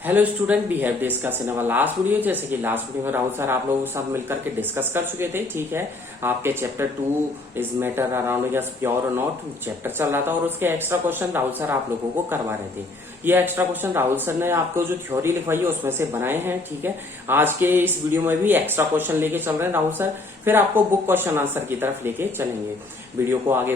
Hello student, we have discuss in our last video. जैसे कि last video में Rahul sir आप लोगों के साथ मिलकर के डिस्कस कर चुके थे। ठीक है, आपके chapter 2 is matter around yes pure और नॉट चैप्टर चल रहा था और उसके एक्स्ट्रा क्वेश्चन राहुल सर आप लोगों को करवा रहे थे। ये एक्स्ट्रा क्वेश्चन राहुल सर ने आपको जो थ्योरी लिखवाई है उसमें से बनाए हैं। ठीक है, आज के इस वीडियो में भी एक्स्ट्रा क्वेश्चन लेके चल रहे हैं राहुल सर, फिर आपको बुक क्वेश्चन आंसर की तरफ लेके चलेंगे। वीडियो को आगे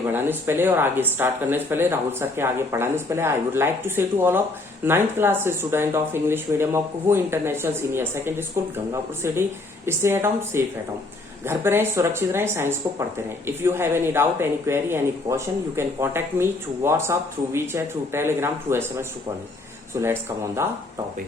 बढ़ाने से पहले और आगे स्टार्ट करने से पहले, राहुल सर के आगे पढ़ाने से पहले, I would like to say to all of 9th class student of English medium of Kuhu international senior secondary school Gangapur city, stay at home, safe at home. घर पे रहें, सुरक्षित रहें, साइंस को पढ़ते रहें। If you have any doubt, any query, any question, you can contact me through WhatsApp, through WeChat, through Telegram, through SMS, through calling. So let's come on the topic.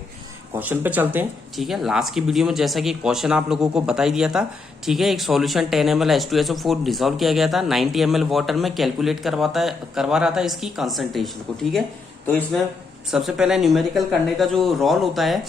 Question पे चलते हैं। ठीक है, last की video में जैसा कि question आप लोगों को बता ही दिया था। ठीक है, एक सॉल्यूशन 10 ml H2SO4 डिसॉल्व किया गया था 90 ml वाटर में, कैलकुलेट करवा रहा था इसकी कंसंट्रेशन को। ठीक है, तो इसमें सबसे पहले न्यूमेरिकल करने का जो रोल होता है,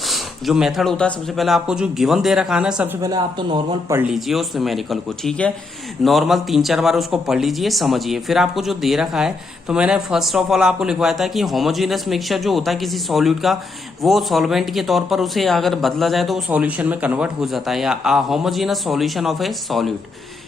जो मेथड होता है, सबसे पहले आपको जो गिवन दे रखा है ना, सबसे पहले आप तो नॉर्मल पढ़ लीजिए उस न्यूमेरिकल को। ठीक है, नॉर्मल 3-4 बार उसको पढ़ लीजिए, समझिए। फिर आपको जो दे रखा है, तो मैंने फर्स्ट ऑफ ऑल आपको लिखवाया था कि होमोजीनियस मिक्सचर जो होता है किसी सॉल्यूट का, वो सॉल्वेंट के तौर पर उसे अगर बदला जाए तो वो सॉल्यूशन में कन्वर्ट हो जाता है, या homogeneous solution of A solute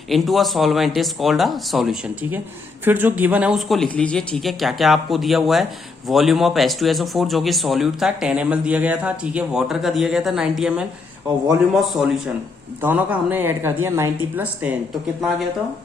into a solvent is called a solution. ठीक है, फिर जो गिवन है उसको लिख लीजिए। ठीक है, क्या क्या आपको दिया हुआ है। वॉल्यूम ऑफ H2SO4 जो कि सॉल्यूट था 10 ml दिया गया था। ठीक है, वाटर का दिया गया था 90 ml, और वॉल्यूम ऑफ सॉल्यूशन दोनों का हमने ऐड कर दिया 90 + 10, तो कितना आ गया था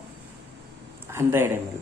100 ml।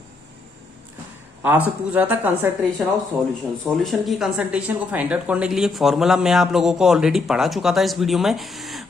आपसे पूछ रहा था कंसंट्रेशन ऑफ सॉल्यूशन। सॉल्यूशन की कंसंट्रेशन को फाइंड आउट करने के लिए एक फॉर्मूला मैं आप लोगों को ऑलरेडी पढ़ा चुका था इस वीडियो में।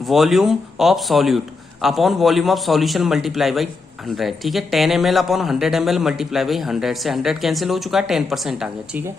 Volume of solute upon volume of solution multiply by 100। ठीक है, 10 ml upon 100 ml multiply by 100 से 100 कैंसिल हो चुका है, 10% आ गया। ठीक है,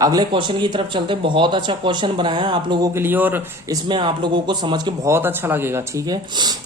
अगले क्वेश्चन की तरफ चलते हैं। बहुत अच्छा क्वेश्चन बनाया है आप लोगों के लिए और इसमें आप लोगों को समझ के बहुत अच्छा लगेगा। ठीक है,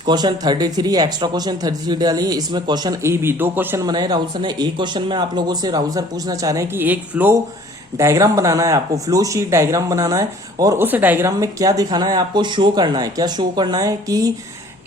क्वेश्चन 33 एक्स्ट्रा क्वेश्चन 33 डालिए। इसमें क्वेश्चन ए बी 2 क्वेश्चन बनाए राहुल सर ने। एक क्वेश्चन में आप लोगों से राहुल सर पूछना चाह रहे हैं कि एक फ्लो डायग्राम बनाना है आपको, फ्लो शीट डायग्राम बनाना है, और उस डायग्राम में क्या दिखाना है आपको, शो करना है। क्या शो करना है कि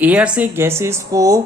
एयर से गैसेस को,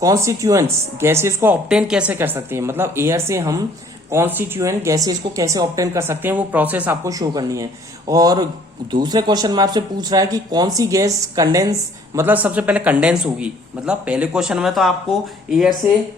कॉन्स्टिट्यूएंट्स गैसेस को ऑब्टेन कैसे कर सकते हैं, मतलब एयर से हम कॉन्स्टिट्यूएंट गैसेस को कैसे ऑब्टेन कर सकते हैं, वो प्रोसेस आपको शो करनी है। और दूसरे क्वेश्चन में आपसे पूछ रहा है कि कौन सी गैस कंडेंस, मतलब सबसे पहले कंडेंस होगी। मतलब पहले क्वेश्चन में तो आपको एयर से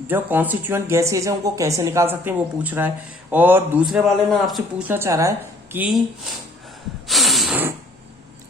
जो कॉन्स्टिट्यूएंट गैसेज है उनको कैसे निकाल सकते हैं वो पूछ रहा है, और दूसरे वाले में आपसे पूछना चाह रहा है कि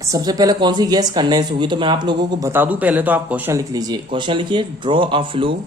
सबसे पहले कौन सी गैस कंडेंस होगी। तो मैं आप लोगों को बता दूं, पहले तो आप क्वेश्चन लिख लीजिए। क्वेश्चन लिखिए, draw a flow,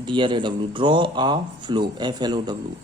DRAW, draw a flow, FLOW,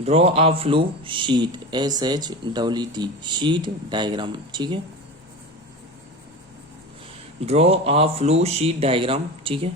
draw a flow sheet, SHEET, sheet diagram. ठीक है, draw a flow sheet diagram. ठीक है,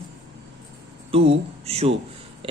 to show,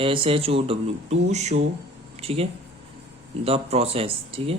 SHOW, to show. ठीक है, द प्रोसेस। ठीक है,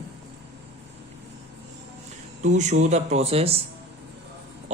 to show the process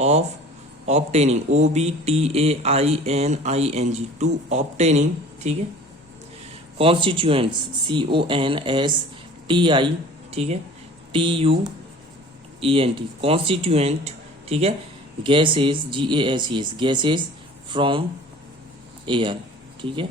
of obtaining, OBTAINING, to obtaining। ठीक है, constituents, CONSTI। ठीक है, TUENT, constituent। ठीक है, gases, GASES, gases from air। ठीक है,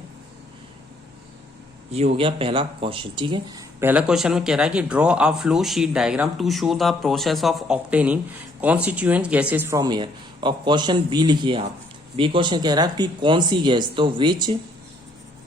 ये हो गया पहला क्वेश्चन। ठीक है, पहला क्वेश्चन में कह रहा है कि draw a flow sheet diagram to show the process of obtaining constituent gases from air. और क्वेश्चन बी लिखिए आप। बी क्वेश्चन कह रहा है कि कौन सी गैस, तो विच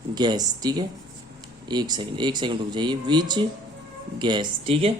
गैस। ठीक है, एक सेकंड रुक जाइए, विच गैस। ठीक है,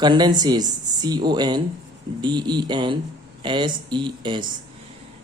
condenses, CONDENSES,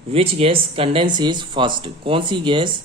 which gas condenses first, कौन सी गैस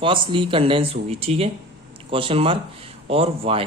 फर्स्टली कंडेंस होगी। ठीक है, क्वेश्चन मार्क, और वाई,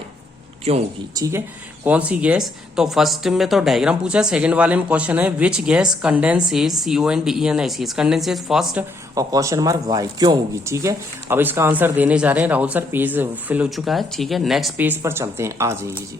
क्यों होगी। ठीक है, कौन सी गैस, तो फर्स्ट में तो डायग्राम पूछा, सेकंड वाले में क्वेश्चन है which gas condenses, CONDENSES, condenses first, और क्वेश्चन मार्क वाई, क्यों होगी। ठीक है, अब इसका आंसर देने जा रहे हैं राहुल सर। पेज फिल हो चुका है। ठीक है, नेक्स्ट पेज पर चलते हैं, आ जाइए जी।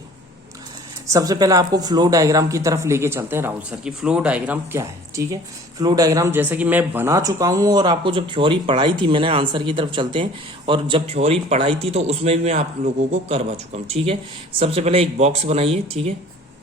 सबसे पहले आपको फ्लो डायग्राम की तरफ लेके चलते हैं राहुल सर की फ्लो डायग्राम क्या है। ठीक है, फ्लो डायग्राम जैसे कि मैं बना चुका हूं, और आपको जब थ्योरी पढ़ाई थी मैंने, आंसर की तरफ चलते हैं, और जब थ्योरी पढ़ाई थी तो उसमें भी मैं आप लोगों को करवा चुका हूं। ठीक है, सबसे पहले एक बॉक्स बनाइए। ठीक है,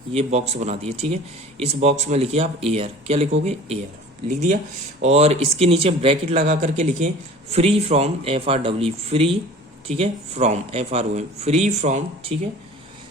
ये बॉक्स बना दिए। ठीक है, इस बॉक्स में लिखिए आप एयर, क्या लिखोगे, एयर लिख दिया, और इसके नीचे ब्रैकेट लगा करके लिखें फ्री फ्रॉम, FRW, फ्री। ठीक है, फ्रॉम, FROM, फ्री फ्रॉम। ठीक है,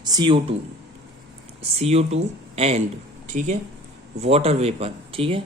CO2, CO2 एंड, ठीक है, वाटर वेपर, ठीक है,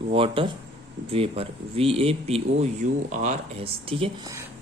वाटर वेपर, VAPOURS, ठीक है।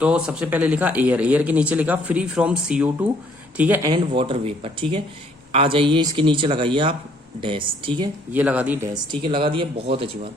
तो सबसे पहले लिखा एयर, एयर के नीचे लिखा फ्री फ्रॉम CO2, ठीक है, एंड वाटर वेपर, ठीक है। आ जाइए इसके नीचे लगाइए आप डैश, ठीक है, ये लगा दी डैश, ठीक है, लगा दिया, बहुत अच्छी बात।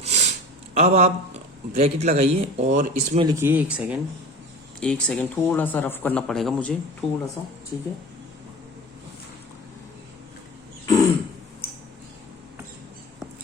अब आप ब्रैकेट लगाइए और इसमें लिखिए, एक सेकेंड, एक सेकेंड, थोड़ा सा रफ करना पड़ेगा मुझे, थोड़ा सा, ठीक है।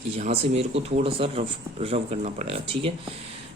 यहाँ से मेरे को थोड़ा सा रफ करना पड़ेगा, ठीक है।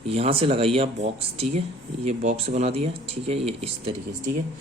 यहाँ से लगाइए आप बॉक्स, ठीक है, ये बॉक्स बना दिया, ठीक है, ये इस तरीके से, ठीक है,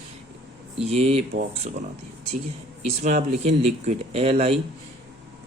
ये बॉक्स बना दिया, ठीक है। इसमें आप लिखें लिक्विड,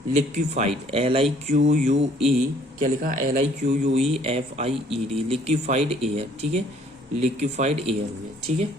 लिक्विफाइड, LIQUE, क्या लिखा, LIQUEFIED, लिक्विफाइड एयर, ठीक है, लिक्विफाइड एयर हुए, ठीक है।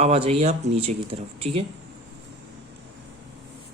अब आ जाइए आप नीचे की तरफ, ठीक है,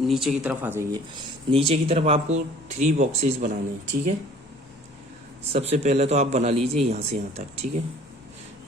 नीचे की तरफ आ जाइए। नीचे की तरफ आपको 3 बॉक्सेस बनाने हैं, ठीक है। सबसे पहले तो आप बना लीजिए यहाँ से यहाँ तक, ठीक है,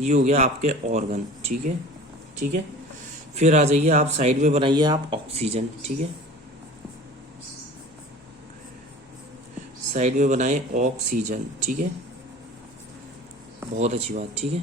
ये हो गया आपके ऑर्गन, ठीक है, ठीक है। फिर आ जाइए आप साइड में बनाइए आप ऑक्सीजन, ठीक है, साइड में बनाए ऑक्सीजन, ठीक है, बहुत अच्छी बात, ठीक है।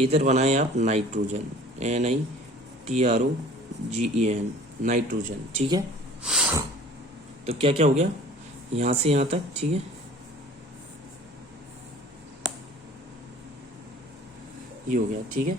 इधर बनाए आप नाइट्रोजन, NITROGEN, नाइट्रोजन, ठीक है। तो क्या क्या हो गया यहाँ से यहाँ तक, ठीक है, ये हो गया, ठीक है।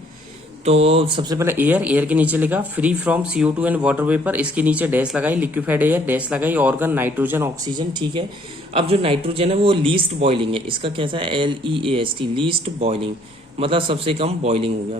तो सबसे पहले एयर, एयर के नीचे लिखा free from CO2 and water vapour, इसके नीचे डैश लगाई, लिक्विफाइड एयर, डैश लगाई, ऑर्गन, नाइट्रोजन, ऑक्सीजन, ठीक है। अब जो नाइट्रोजन है वो लीस्ट बॉइलिंग है, इसका कैसा है, LEAST, लीस्ट बॉइलिंग, मतलब सबसे कम बॉइलिंग हो गया,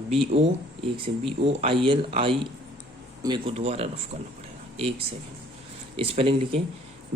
एक से BOILI, मेरे को दोबारा रफ करना पड़ेगा, एक सेकेंड, स्पेलिंग लिखें,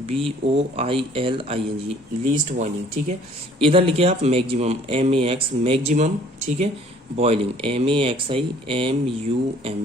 BOILING, लीस्ट बॉइलिंग, ठीक है। इधर लिखे आप मैक्सिमम, MAX, मैक्सिमम, ठीक है, boiling, MAXIMUM,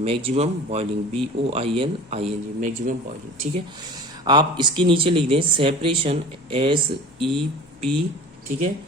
maximum boiling, BOILING, maximum boiling, ठीक है। आप इसके नीचे लिख दें सेपरेशन, SEP, ठीक है,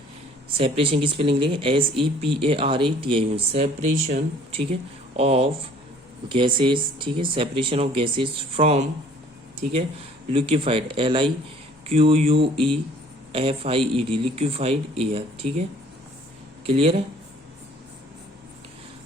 सेपरेशन की स्पेलिंग लिखें SEPARATION, सेपरेशन, ठीक है, ऑफ गैसेस, ठीक है, सेपरेशन ऑफ गैसेस फ्रॉम, ठीक है, लिक्विफाइड, LIQUEFIED, लिक्विफाइड एयर, ठीक है, क्लियर है।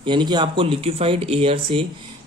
यानी कि आपको लिक्विफाइड एयर से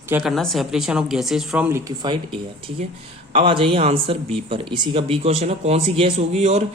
क्या करना, separation of gases from liquefied air, ठीक है। अब आ जाइए आंसर बी पर, इसी का बी क्वेश्चन है, कौन सी गैस होगी और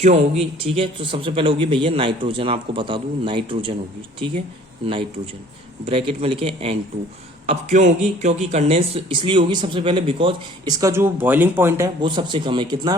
क्यों होगी, ठीक है। तो सबसे पहले होगी भैया नाइट्रोजन, आपको बता दूं नाइट्रोजन होगी, ठीक है, नाइट्रोजन, ब्रैकेट में लिखे N2। अब क्यों होगी, क्योंकि कंडेंस इसलिए होगी सबसे पहले बिकॉज इसका जो बॉइलिंग पॉइंट है वो सबसे कम है, कितना,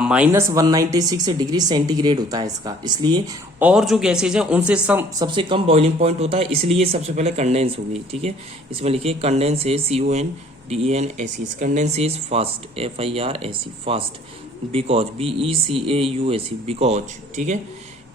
-196 डिग्री सेंटीग्रेड होता है इसका, इसलिए, और जो गैसेज है उनसे सबसे कम बॉइलिंग पॉइंट होता है, इसलिए सबसे पहले कंडेंस होगी, ठीक है। इसमें लिखिए कंडेंस है CONDENSE, condense is fast, FIRSE, fast, because BECAUSE, because, ठीक है,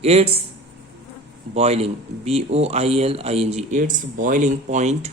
it's boiling, BOILING, it's boiling point,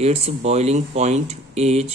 it's boiling point is,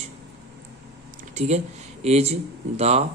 ठीक है, is the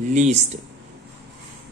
least,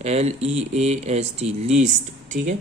LEAST, least, ठीक है,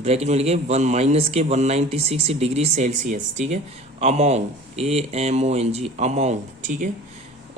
ब्रैकेट में लिखे 196 डिग्री सेल्सियस, ठीक है, अमोंग, AMONG, अमोंग, ठीक है,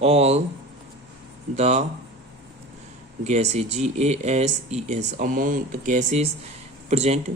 all the gases, GASES, among the gases present,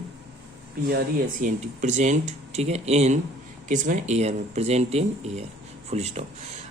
PRESENT, present, ठीक है, इन किसमें, एयर में, present in air, full stop.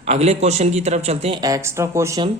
अगले क्वेश्चन की तरफ चलते हैं, एक्स्ट्रा क्वेश्चन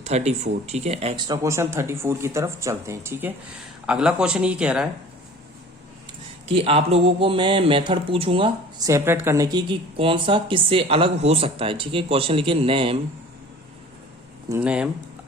34, ठीक है, एक्स्ट्रा क्वेश्चन 34 की तरफ चलते हैं, ठीक है। अगला क्वेश्चन ये कह रहा है कि आप लोगों को मैं मेथड पूछूंगा सेपरेट करने की कि कौन सा किससे अलग हो सकता है, ठीक है। क्वेश्चन लिखे नेम,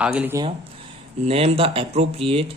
आगे लिखे आप नेम द अप्रोप्रिएट,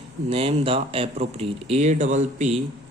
APP,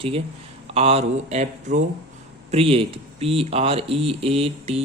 ठीक है, RO, appropriate, PREATE,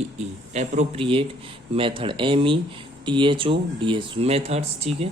appropriate method, METHODS, methods, ठीक है,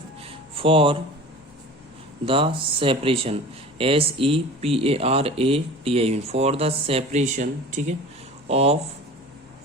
for the separation, SEPARATION, for the separation, ठीक है, of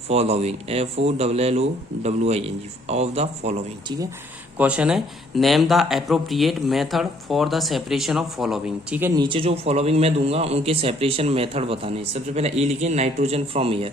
following, FOLLOWING, of the following, ठीक है। क्वेश्चन है name the appropriate method for the separation of following, ठीक है। नीचे जो फॉलोइंग मैं दूंगा उनके सेपरेशन मेथड बताने, सबसे पहले ए लिखिए नाइट्रोजन फ्रॉम एयर,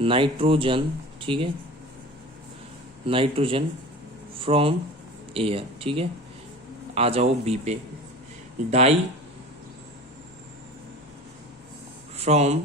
नाइट्रोजन, ठीक है, नाइट्रोजन फ्रॉम एयर, ठीक है। आ जाओ बी पे, dye from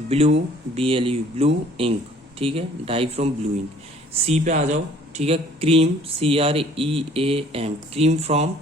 blue, BLU blue ink, ठीक है, dye from blue ink. C पे आ जाओ, ठीक है, cream, CREAM, cream from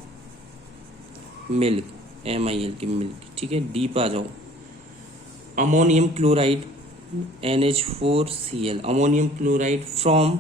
milk, MIL की मिल्क, ठीक है। डी पे आ जाओ, ammonium chloride, NH4Cl, ammonium chloride from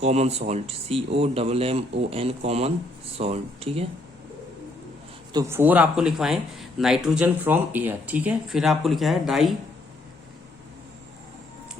common salt, COMMON, common salt, ठीक है। तो 4 आपको लिखवाएं, नाइट्रोजन फ्रॉम एयर, ठीक है। फिर आपको लिखा है डाई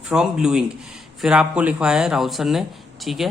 फ्रॉम ब्लू इंक, फिर आपको लिखवाया है राहुल सर ने, ठीक है,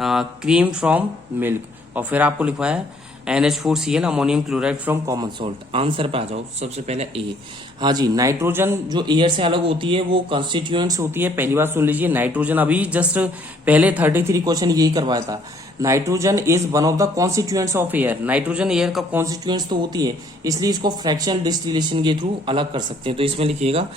क्रीम फ्रॉम मिल्क, और फिर आपको लिखवाया है NH4Cl, ammonium chloride from common salt. Answer पे आ जाओ, सबसे पहले ए। हाँ जी, नाइट्रोजन जो एयर से अलग होती है वो कंस्टिट्यूएंट्स होती है। पहली बात सुन लीजिए, नाइट्रोजन अभी जस्ट पहले 33 क्वेश्चन यही करवाया था। Nitrogen is one of the constituents of air. Nitrogen air का कॉन्स्टिट्यूएंट्स तो होती है, इसलिए इसको फ्रैक्शनल डिस्टिलेशन के थ्रू अलग कर सकते हैं। तो इसमें लिखिएगा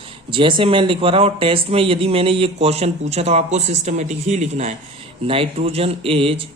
जैसे मैं लिखवा रहा हूँ, और टेस्ट में यदि मैंने ये क्वेश्चन पूछा तो आपको सिस्टमेटिक ही लिखना है। नाइट्रोजन इज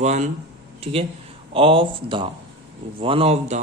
वन, ठीक है, one of the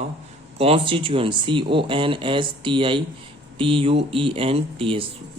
constituents, CONSTITUENTS,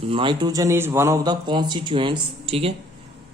nitrogen is one of the constituents, ठीक है,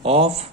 ऑफ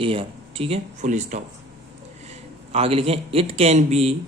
एयर, ठीक है, फुल स्टॉप। आगे लिखें इट कैन बी,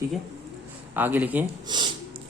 ठीक है, आगे लिखें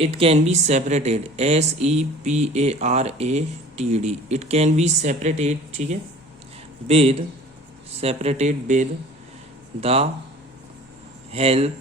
it can be separated, SEPARATED, it can be separated, ठीक है, with, separated with the help,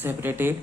separated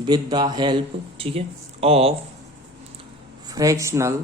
with the help, ठीक है, of fractional,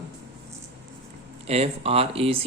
FRACTIONAL,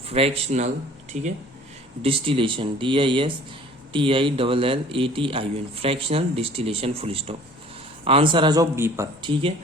fractional, ठीक है, distillation, DISTILLATION, fractional distillation, full stop। Answer आ जाओ बी पर, ठीक है।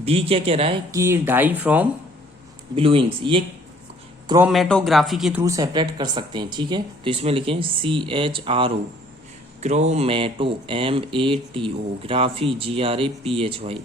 बी क्या कह रहा है कि डाई फ्रॉम ब्लू इंक्स, ये क्रोमेटोग्राफी के थ्रू सेपरेट कर सकते हैं, ठीक है। तो इसमें लिखें CHRO, chromato, MATO, graphy, GRAPHY,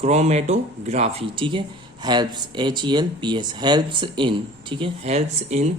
chromatography, ठीक है। हेल्प्स, HELPS, हेल्प्स इन, ठीक है, helps in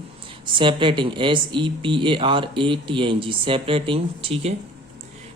separating, SEPARATING, separating, ठीक है।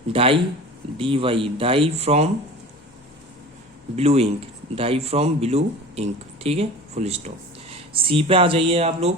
Dye, DY, dye from blue ink, dye from blue ink, ठीक है, फुल स्टॉप। सी पे आ जाइए आप लोग,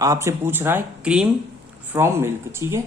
आपसे पूछ रहा है क्रीम फ्रॉम मिल्क, ठीक है,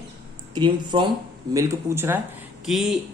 क्रीम फ्रॉम मिल्क पूछ रहा है कि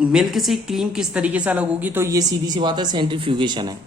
मिल्क से क्रीम किस तरीके से अलग होगी। तो ये सीधी सी बात है, सेंट्रीफ्यूगेशन है,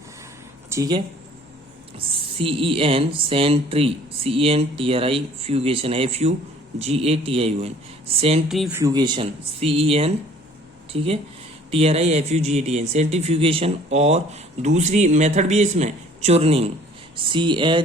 ठीक है, CENTRI फ्यूगेशन, FUGATION, सेंट्रीफ्यूगेशन, CEN, ठीक है, TRIFUGATN, सेंट्रीफ्यूगेशन। और दूसरी मेथड भी है इसमें, churning, CHURNING,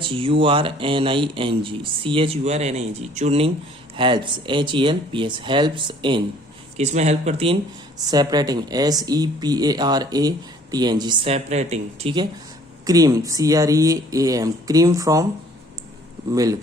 churning. Helps, HELPS, helps in, किसमें हेल्प करती है, सेपरेटिंग, SEPARATING, सेपरेटिंग, ठीक है। Cream, CREAM, cream from milk,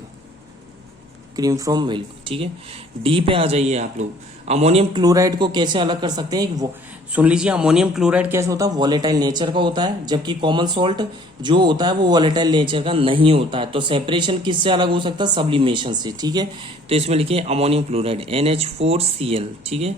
cream from milk, ठीक है। डी पे आ जाइए आप लोग, अमोनियम क्लोराइड को कैसे अलग कर सकते हैं। वो सुन लीजिए, अमोनियम क्लोराइड कैसे होता है, वॉलेटाइल नेचर का होता है, जबकि कॉमन सॉल्ट जो होता है वो वॉलेटाइल नेचर का नहीं होता है। तो सेपरेशन किससे अलग हो सकता है, सब्लिमेशन से, ठीक है। तो इसमें लिखिए अमोनियम क्लोराइड, NH4Cl, ठीक है,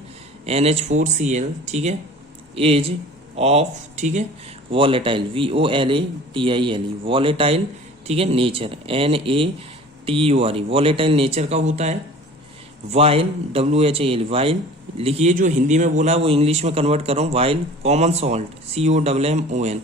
NH4Cl, ठीक है, एज ऑफ, ठीक है, वॉलेटाइल, VOLATILE, वॉलेटाइल, ठीक है, नेचर, NATURE, वॉलेटाइल नेचर का होता है। वाइल, WHIL, वाइल लिखिए, जो हिंदी में बोला है वो इंग्लिश में कन्वर्ट कर रहा हूँ। While common salt, COMMON,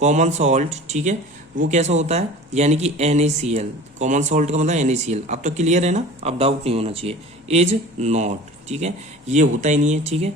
common salt, ठीक है, वो कैसा होता है, यानी कि NaCl, कॉमन सॉल्ट का मतलब NaCl। अब तो क्लियर है ना, अब डाउट नहीं होना चाहिए। इज नॉट, ठीक है, ये होता ही नहीं है, ठीक है।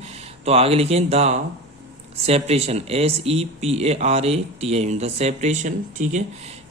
तो आगे लिखें the separation, SEPARATION, the separation, ठीक है,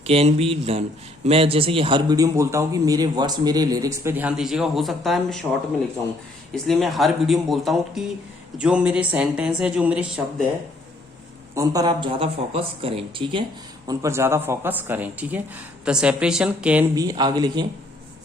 कैन बी डन। मैं जैसे कि हर वीडियो में बोलता हूँ कि मेरे वर्ड्स, मेरे लिरिक्स पे ध्यान दीजिएगा। हो सकता है मैं शॉर्ट में लिख जाऊँ, इसलिए मैं हर वीडियो में बोलता हूँ कि जो मेरे सेंटेंस है, जो मेरे शब्द है, उन पर आप ज्यादा फोकस करें, ठीक है, उन पर ज्यादा फोकस करें, ठीक है। द सेपरेशन कैन बी, आगे लिखें,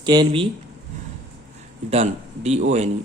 can be done, DONE,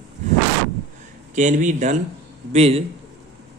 can be done with,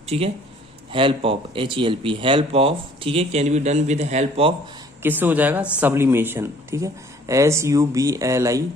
ठीक है, help of, HELP, help of, ठीक है, can be done with help of, किससे हो जाएगा, सब्लिमेशन, ठीक है, SUBLIMATION,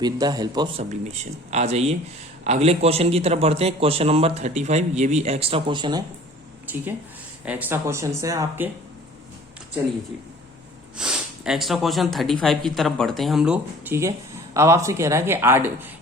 with the help of sublimation. आ जाइए अगले क्वेश्चन की तरफ बढ़ते हैं, क्वेश्चन नंबर 35। ये भी एक्स्ट्रा क्वेश्चन है, ठीक है, एक्स्ट्रा क्वेश्चन है आपके। चलिए जी, एक्स्ट्रा क्वेश्चन 35 की तरफ बढ़ते हैं हम लोग, ठीक है। अब आपसे कह रहा है कि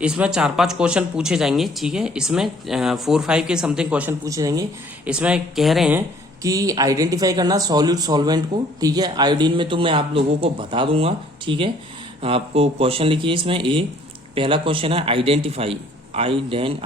इसमें 4-5 क्वेश्चन पूछे जाएंगे, ठीक है, इसमें 4-5 के समथिंग क्वेश्चन पूछे जाएंगे। इसमें कह रहे हैं कि आइडेंटिफाई करना सॉल्यूट सॉल्वेंट को, ठीक है। आयोडीन में तो मैं आप लोगों को बता दूंगा, ठीक है। आपको क्वेश्चन लिखिए इसमें। पहला क्वेश्चन है identify, IDEN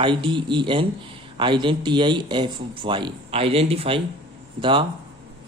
IDENTIFY, identify the,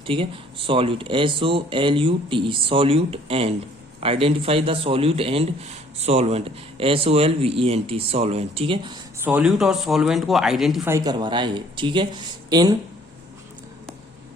ठीक है, solute, SOLUT, solute and, identify the solute and solvent, SOLVENT, solvent, ठीक है। सॉल्यूट और सॉल्वेंट को आइडेंटिफाई करवा रहा है, ठीक है। इन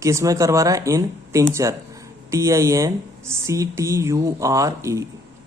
किस में करवा रहा है, इन टिंचर,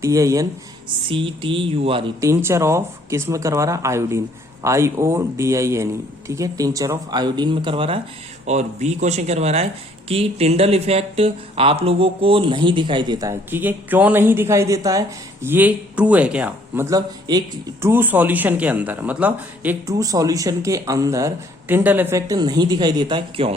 TINCTURE, टिंचर ऑफ, किस में करवा रहा है, आयोडीन, IODINE, ठीक है, टिंचर ऑफ आयोडीन में करवा रहा है। और बी क्वेश्चन करवा रहा है कि टिंडल इफेक्ट आप लोगों को नहीं दिखाई देता है, ठीक है, क्यों नहीं दिखाई देता है, ये ट्रू है क्या, मतलब एक ट्रू सॉल्यूशन के अंदर, मतलब एक ट्रू सॉल्यूशन के अंदर टिंडल इफेक्ट नहीं दिखाई देता है, क्यों,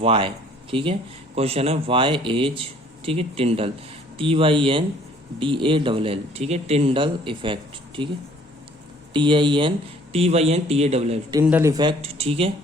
वाई, ठीक है। क्वेश्चन है वाई एज, ठीक है, टिंडल, TYNDALL, ठीक है, टिंडल इफेक्ट, ठीक है, TYNTALL, टिंडल इफेक्ट, ठीक है।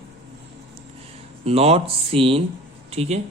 नॉट सीन, ठीक है,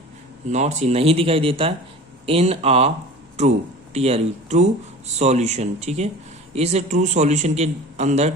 नॉट सीन नहीं दिखाई देता है, इन a true, TRU, true solution, ठीक है, इस ट्रू सॉल्यूशन के अंदर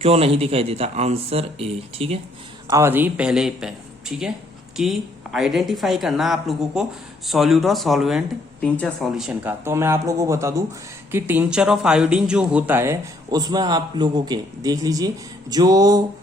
क्यों नहीं दिखाई देता, आंसर ए, ठीक है। अब आ जाइए पहले पे, ठीक है, कि आइडेंटिफाई करना आप लोगों को सॉल्यूट और सॉल्वेंट टिंचर सॉल्यूशन का। तो मैं आप लोगों को बता दूं कि टिंचर ऑफ आयोडीन जो होता है उसमें आप लोगों के देख लीजिए जो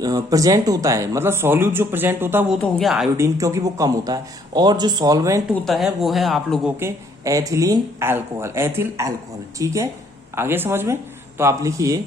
प्रेजेंट होता है, मतलब सॉल्यूट जो प्रेजेंट होता है वो तो हो गया आयोडीन, क्योंकि वो कम होता है, और जो सॉल्वेंट होता है वो है आप लोगों के एथिलीन अल्कोहल, एथिल अल्कोहल, ठीक है। आगे समझ में, तो आप लिखिए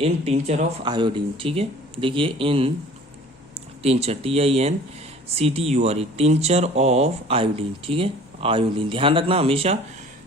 इन टिंचर ऑफ आयोडीन, ठीक है, देखिए in tincture, TINCTURE, tincture of iodine, ठीक है, आयोडीन, ध्यान रखना हमेशा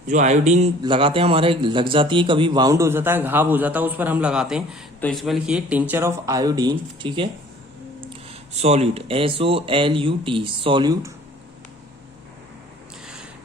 जो आयोडीन लगाते हैं हमारे लग जाती है, कभी बाउंड हो जाता है, घाव हो जाता है, उस पर हम लगाते हैं, तो इसमें लिखिए टिंचर ऑफ आयोडीन, ठीक है, सॉल्यूट, SOLUT, सॉल्यूट,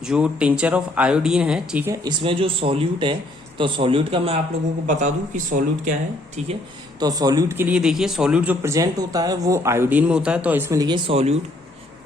जो टिंचर ऑफ आयोडीन है, ठीक है, इसमें जो सॉल्यूट है, तो सॉल्यूट का मैं आप लोगों को बता दूं कि सॉल्यूट क्या है, ठीक है। तो सॉल्यूट के लिए देखिए सॉल्यूट जो प्रेजेंट होता है वो आयोडीन में होता है, तो इसमें लिखिए solute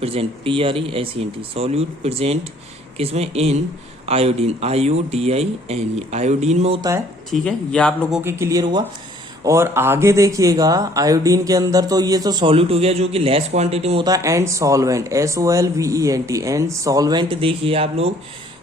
present, PRESENT, solute present किसमें, इन आयोडीन, IODINE, आयोडीन में होता है, ठीक है, ये आप लोगों के क्लियर हुआ। और आगे देखिएगा आयोडीन के अंदर तो ये तो सॉल्यूट हो गया जो कि लेस क्वांटिटी में होता है, and solvent, SOLVENT, and solvent देखिए आप लोग,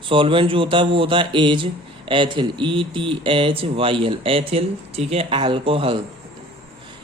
सॉल्वेंट जो होता है वो होता है एज, एथिल, ETHYL, एथिल, ठीक है, अल्कोहल,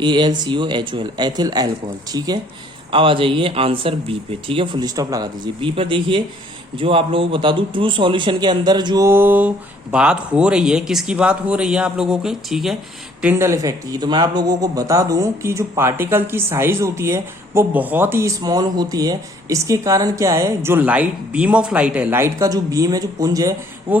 ALCOHOL, एथिल अल्कोहल, ठीक है। अब आ जाइए आंसर बी पे, ठीक है, फुल स्टॉप लगा दीजिए। बी पर देखिए जो आप लोगों को बता दूं ट्रू सॉल्यूशन के अंदर जो बात हो रही है, किसकी बात हो रही है आप लोगों के, ठीक है, टिंडल इफेक्ट की। तो मैं आप लोगों को बता दूं कि जो पार्टिकल की साइज होती है वो बहुत ही स्मॉल होती है। इसके कारण क्या है, जो लाइट, बीम ऑफ लाइट है, लाइट का जो बीम है, जो पुंज है, वो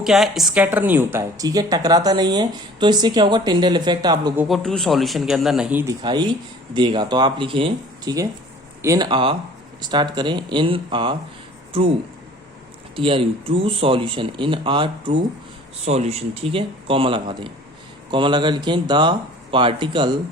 क्या है, स्कैटर नहीं होता है, ठीक है, टकराता नहीं है। तो इससे क्या होगा, टिंडल इफेक्ट आप लोगों को ट्रू सॉल्यूशन के अंदर नहीं दिखाई देगा। तो आप लिखें, ठीक है, इन आ, स्टार्ट करें, in a true, TRU, true solution, in a true solution, ठीक है, कॉमा लगा दें, कॉमा लगा लिखें, the particle,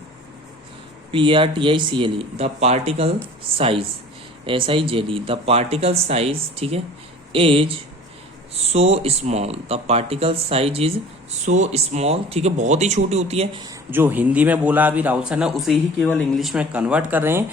PARTICLE, the particle size, SIZD, the particle size, ठीक है, as so small, the particle size is so small, ठीक है, बहुत ही छोटी होती है। जो हिंदी में बोला अभी राउत सर ने उसे ही केवल इंग्लिश में कन्वर्ट कर रहे हैं,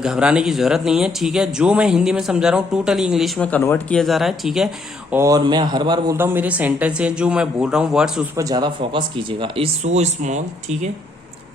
घबराने की जरूरत नहीं है, ठीक है। जो मैं हिंदी में समझा रहा हूँ टोटली इंग्लिश में कन्वर्ट किया जा रहा है, ठीक है। और मैं हर बार बोलता हूँ मेरे सेंटेंस है जो मैं बोल रहा हूँ वर्ड्स, उस पर ज्यादा फोकस कीजिएगा। इज सो स्मॉल, ठीक है,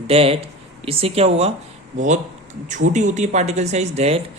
डेट, इससे क्या होगा, बहुत छोटी होती है पार्टिकल साइज, डेट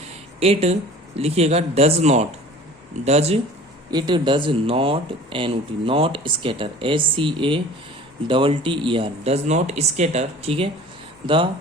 इट, लिखिएगा does not, does, it does not, NOT, not scatter, SCA, double T E R, does not scatter, ठीक है, the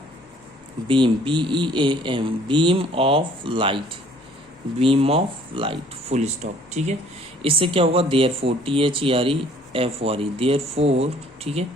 beam, B E A M, beam of light, beam of light, full stop, ठीक है। इससे क्या होगा, therefore, T H E R E F O R E, therefore, ठीक है।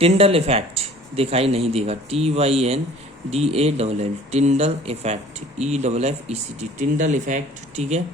Tyndall effect दिखाई नहीं देगा, T Y N D A double L, Tyndall effect, E double F E C T, Tyndall effect, ठीक है,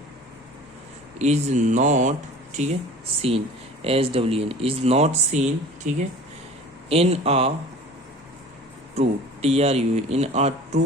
is not, ठीक है, seen, S W N, is not seen, ठीक है, in a true, T R U, in a true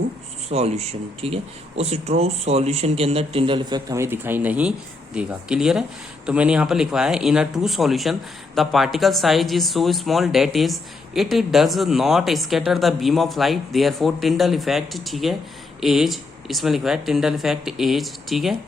solution, ठीक है, उस true solution के अंदर टिंडल इफेक्ट हमें दिखाई नहीं देगा। क्लियर है। तो मैंने यहाँ पर लिखवाया है, in a true solution the particle size is so small that is it does not scatter the beam of light, therefore Tyndall effect, ठीक है, एज, इसमें लिखवाया टिंडल इफेक्ट एज, ठीक है।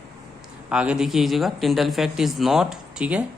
आगे देखिए जगह, टिंडल इफेक्ट इज नॉट, ठीक है,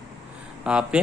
आपके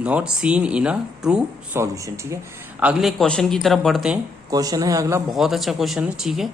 not seen in a true solution, ठीक है। अगले क्वेश्चन की तरफ बढ़ते हैं। क्वेश्चन है अगला, बहुत अच्छा क्वेश्चन है, ठीक है।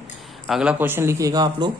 अगला क्वेश्चन लिखिएगा आप लोग,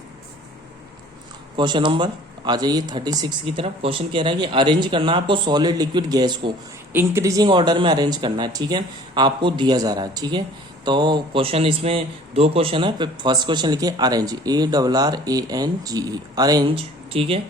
क्वेश्चन नंबर आ जाइए 36 की तरफ। क्वेश्चन कह रहा है कि अरेंज करना है आपको सॉलिड लिक्विड गैस को, इंक्रीजिंग ऑर्डर में अरेंज करना है, ठीक है, आपको दिया जा रहा है, ठीक है। तो क्वेश्चन इसमें दो क्वेश्चन है। फर्स्ट क्वेश्चन लिखिए arrange, A double R A N G E, arrange, ठीक है,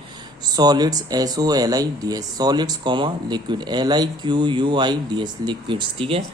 solids, S O L I D S, solids comma liquid, L I Q U I D S, liquids, ठीक है।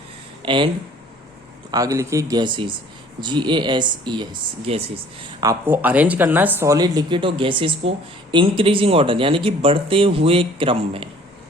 And आगे लिखिए gases, G A S E S, gases. आपको arrange करना है solid liquid और गैसेस को इंक्रीजिंग ऑर्डर, यानी कि बढ़ते हुए क्रम में,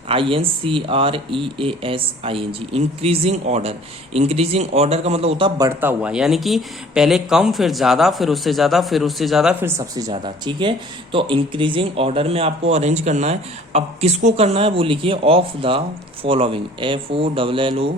I N C R E A S I N G, increasing order. Increasing order का मतलब होता है बढ़ता हुआ, यानी कि पहले कम, फिर ज्यादा, फिर उससे ज्यादा, फिर उससे ज्यादा, फिर सबसे ज्यादा, ठीक है। तो इंक्रीजिंग ऑर्डर में आपको अरेंज करना है। अब किसको करना है वो लिखिए, of the following, F O double L O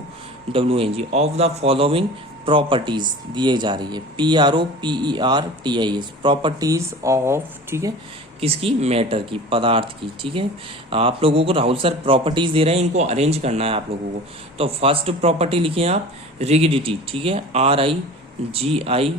W N G, of the following properties दिए जा रही है, P R O P E R T I S, properties of, ठीक है, किसकी, मैटर की, पदार्थ की, ठीक है। आप लोगों को राहुल सर प्रॉपर्टीज दे रहे हैं, इनको अरेंज करना है आप लोगों को। तो फर्स्ट प्रॉपर्टी लिखिए आप, रिगिडिटी, ठीक है, R I G I,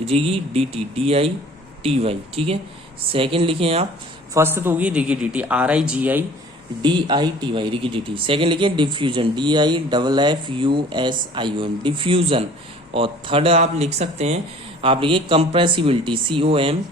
rigidity, D I T Y, ठीक है। सेकेंड लिखिए आप, फर्स्ट तो होगी rigidity, R I G I D I T Y, rigidity. Second लिखिए diffusion, D I double F U S I O N, diffusion. और third आप लिख सकते हैं, आप लिखिए compressibility, C O M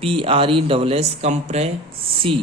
P R E double S, कंप्रेसी,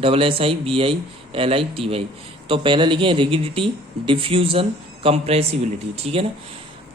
double S I B I L I T Y. तो पहले लिखिए रिगिडिटी, डिफ्यूजन, कंप्रेसिबिलिटी, ठीक है ना।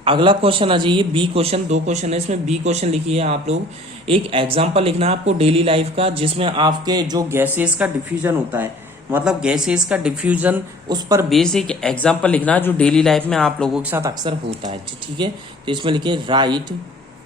अगला क्वेश्चन आ जाइए, बी क्वेश्चन, दो क्वेश्चन है इसमें। बी क्वेश्चन लिखिए आप लोग, एक एग्जांपल लिखना है आपको डेली लाइफ का, जिसमें आपके जो गैसेस का डिफ्यूजन होता है, मतलब गैसेस का डिफ्यूजन, उस पर बेस्ड एक एग्जांपल लिखना है जो डेली लाइफ में आप लोगों के साथ अक्सर होता है, ठीक है। तो इसमें लिखिए write,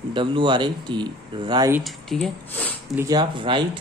W R I T, write, ठीक है, लिखिए आप write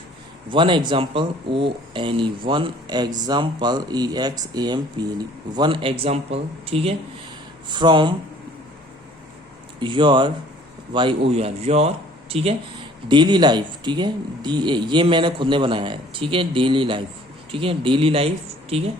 one example, O N E, one example, E X A M P N E, one example, ठीक है, from your, Y O R, your, ठीक है, डेली लाइफ, ठीक है, डी ए, ये मैंने खुद ने बनाया है, ठीक है, डेली लाइफ, ठीक है, डेली लाइफ, ठीक है,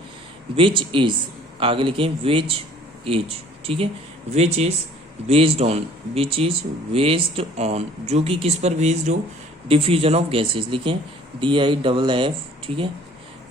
विच इज, आगे लिखें विच इज, ठीक है, which is based on, which is based on, जो कि किस पर बेस्ड हो, डिफ्यूजन ऑफ गैसेस, लिखें डी आई डबल एफ, ठीक है,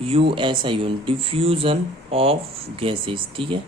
you S I own, diffusion of gases, ठीक है।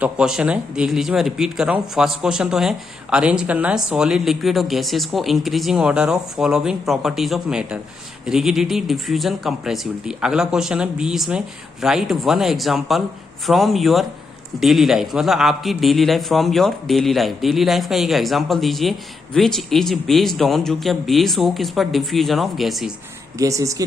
तो क्वेश्चन है, देख लीजिए, मैं रिपीट कर रहा हूँ। फर्स्ट क्वेश्चन तो है अरेंज करना है सॉलिड लिक्विड और गैसेस को increasing order of following properties of matter, rigidity, diffusion, compressibility. अगला क्वेश्चन है बी, इसमें write one example from your daily life, मतलब आपकी daily life, from your daily life, daily life का एक एग्जांपल दीजिए, विच इज बेस्ड ऑन, जो क्या बेस हो किस पर, डिफ्यूजन ऑफ गैसेस, गैसेस के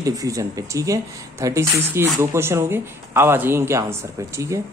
डिफ्यूजन पे, ठीक है। 36 की दो क्वेश्चन हो गए। अब आ जाइए इनके आंसर पे, ठीक है।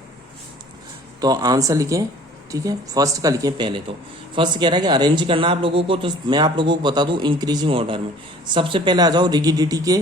तो आंसर लिखें, ठीक है, फर्स्ट का लिखें पहले। तो फर्स्ट कह रहा है कि अरेंज करना है आप लोगों को, तो मैं आप लोगों को बता दूं इंक्रीजिंग ऑर्डर में। सबसे पहले आ जाओ रिगिडिटी के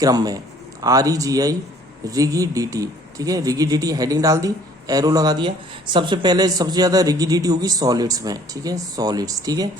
क्रम में, R E ji I, rigidity, ठीक है, रिगिडिटी हेडिंग डाल दी, एरो लगा दिया। सबसे पहले सबसे ज्यादा रिगिडिटी होगी सॉलिड्स में, ठीक है, सॉलिड्स, ठीक है,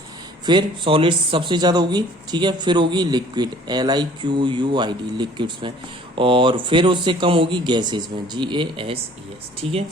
फिर सॉलिड्स सबसे ज्यादा होगी, ठीक है, फिर होगी liquid, L I Q U I D, liquids में, और फिर उससे कम होगी गैसेस में, जी ए एस ई एस, ठीक है।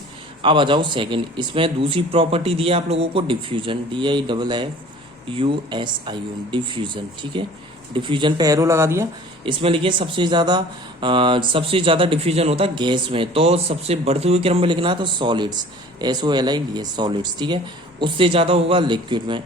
अब आ जाओ सेकंड, इसमें दूसरी प्रॉपर्टी दी है आप लोगों को diffusion, D I double F U S I own, diffusion, ठीक है, डिफ्यूजन पे एरो लगा दिया। इसमें लिखिए सबसे ज्यादा डिफ्यूजन होता है गैस में, तो सबसे बढ़ते हुए क्रम में लिखना है तो सॉलिड्स, SOLIDS सॉलिड्स, ठीक है। उससे ज्यादा होगा लिक्विड में,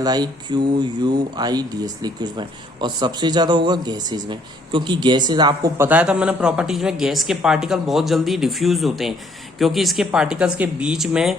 LIQUIDS लिक्विड में, और सबसे ज्यादा होगा गैसेज में, क्योंकि गैसेज आपको बताया था मैंने प्रॉपर्टीज में, गैस के पार्टिकल बहुत जल्दी डिफ्यूज होते हैं क्योंकि इसके पार्टिकल्स के बीच में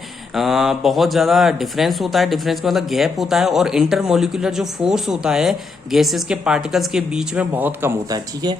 बहुत ज्यादा डिफरेंस होता है, डिफरेंस का मतलब गैप होता है, और इंटरमोलिकुलर जो फोर्स होता है गैसेज के पार्टिकल्स के बीच में बहुत कम होता है, ठीक है।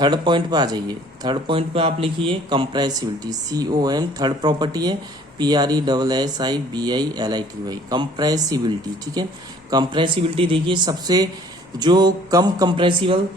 थर्ड पॉइंट पे आ जाइए। थर्ड पॉइंट पे आप लिखिए कंप्रेसिबिलिटी, COM थर्ड प्रॉपर्टी है, PRESSIBILITY कंप्रेसिबिलिटी, ठीक है। कंप्रेसिबिलिटी देखिए सबसे जो कम कंप्रेसिबल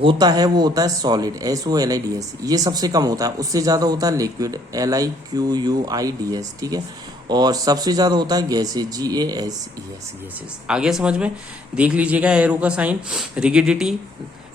होता है वो होता है सॉलिड, SOLIDS, ये सबसे कम होता है। उससे ज्यादा होता है लिक्विड, LIQUIDS, ठीक है। और सबसे ज्यादा होता है गैसेज, GASES, गैसेज। आगे समझ में देख लीजिएगा एरो का sign. Rigidity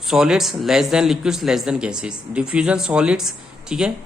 solids less than liquids less than gases, diffusion solids, ठीक है।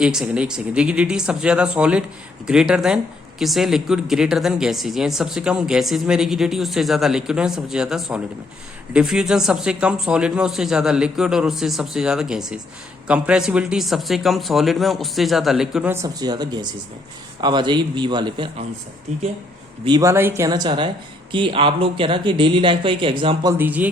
एक सेकंड। रिगिडिटी सबसे ज्यादा सॉलिड ग्रेटर देन किसे, लिक्विड ग्रेटर देन गैसेज, यानी सबसे कम गैसेज में रिगिडिटी, उससे ज्यादा लिक्विड में, सबसे ज्यादा सॉलिड में। डिफ्यूजन सबसे कम सॉलिड में, उससे ज्यादा लिक्विड, और उससे सबसे ज्यादा गैसेज। कंप्रेसिबिलिटी सबसे कम सॉलिड में, उससे ज्यादा लिक्विड में, सबसे ज्यादा गैसेज में। अब आ जाइए बी वाले पे आंसर, ठीक है। बी वाला ये कहना चाह रहा है कि आप लोग कह रहा है कि डेली लाइफ का एक एग्जाम्पल दीजिए,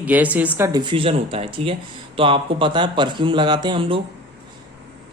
गैसेज का डिफ्यूजन होता है, ठीक है। तो आपको पता है परफ्यूम लगाते हैं हम लोग,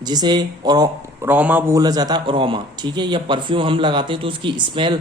जिसे अरोमा बोला जाता है, अरोमा, ठीक है। या परफ्यूम हम लगाते हैं तो उसकी स्मेल,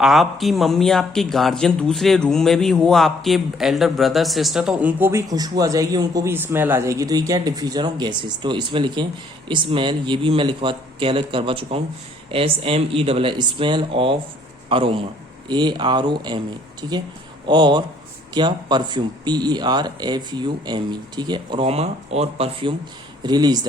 आपकी मम्मी, आपके गार्जियन दूसरे रूम में भी हो, आपके एल्डर ब्रदर सिस्टर, तो उनको भी खुशबू आ जाएगी, उनको भी स्मेल आ जाएगी। तो ये क्या है, डिफ्यूजन ऑफ गैसेस। तो इसमें लिखें स्मेल, ये भी मैं करवा चुका हूँ, SMEL, smell of aroma, AROMA, ठीक है। और क्या, परफ्यूम, PERFUME, ठीक है। अरोमा और परफ्यूम रिलीज्ड,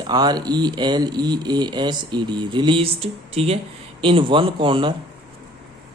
RELEASED, रिलीज्ड, ठीक है, in one corner,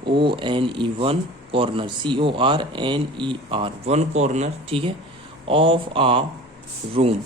ONE, one corner, CORNER, one corner, ठीक है, of a room,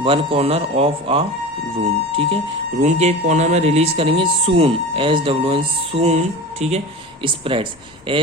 one corner of a room, ठीक है। रूम के एक कॉर्नर में रिलीज करेंगे। सून, SWN, सून, ठीक है। स्प्रेड्स,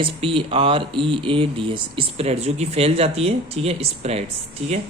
SPREADS, स्प्रेड, जो कि फैल जाती है, ठीक है, स्प्रेड्स, ठीक है।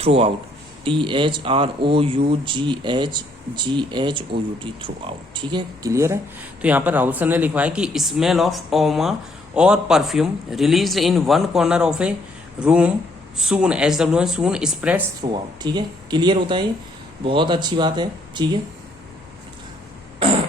Through out, THROUGHGHOUT, through out, ठीक है। क्लियर है। तो यहाँ पर राहुल सर ने लिखवाया कि स्मेल ऑफ ओमा और perfume release in one corner of A room soon, SWN, soon spreads through out, ठीक है। क्लियर होता है, ये बहुत अच्छी बात है, ठीक है।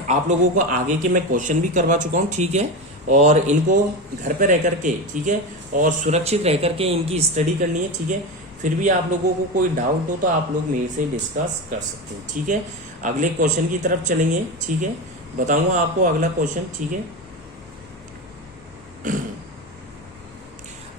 आप लोगों को आगे के मैं क्वेश्चन भी करवा चुका हूँ, ठीक है। और इनको घर पे रह करके, ठीक है, और सुरक्षित रह करके इनकी स्टडी करनी है, ठीक है। फिर भी आप लोगों को कोई डाउट हो तो आप लोग मेरे से डिस्कस कर सकते हैं, ठीक है। अगले क्वेश्चन की तरफ चलेंगे, ठीक है। बताऊंगा आपको अगला क्वेश्चन, ठीक है।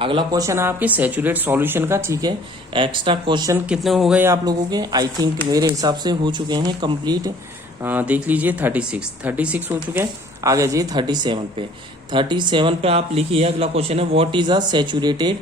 अगला क्वेश्चन है आपके सैचुरेट सॉल्यूशन का, ठीक है। एक्स्ट्रा क्वेश्चन कितने हो गए आप लोगों के, आई थिंक मेरे हिसाब से हो चुके हैं कंप्लीट। देख लीजिए 36 हो चुके हैं। आगे जाइए 37 पे। 37 पे आप लिखिए, अगला क्वेश्चन है what is a saturated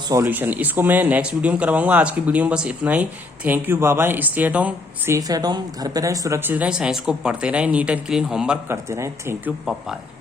solution. इसको मैं नेक्स्ट वीडियो में करवाऊंगा। आज की वीडियो में बस इतना ही। Thank you, bye bye. Stay at home, safe at home, घर पे रहें, सुरक्षित रहें, साइंस को पढ़ते रहें, नीट एंड क्लीन होमवर्क करते रहें। Thank you, bye bye.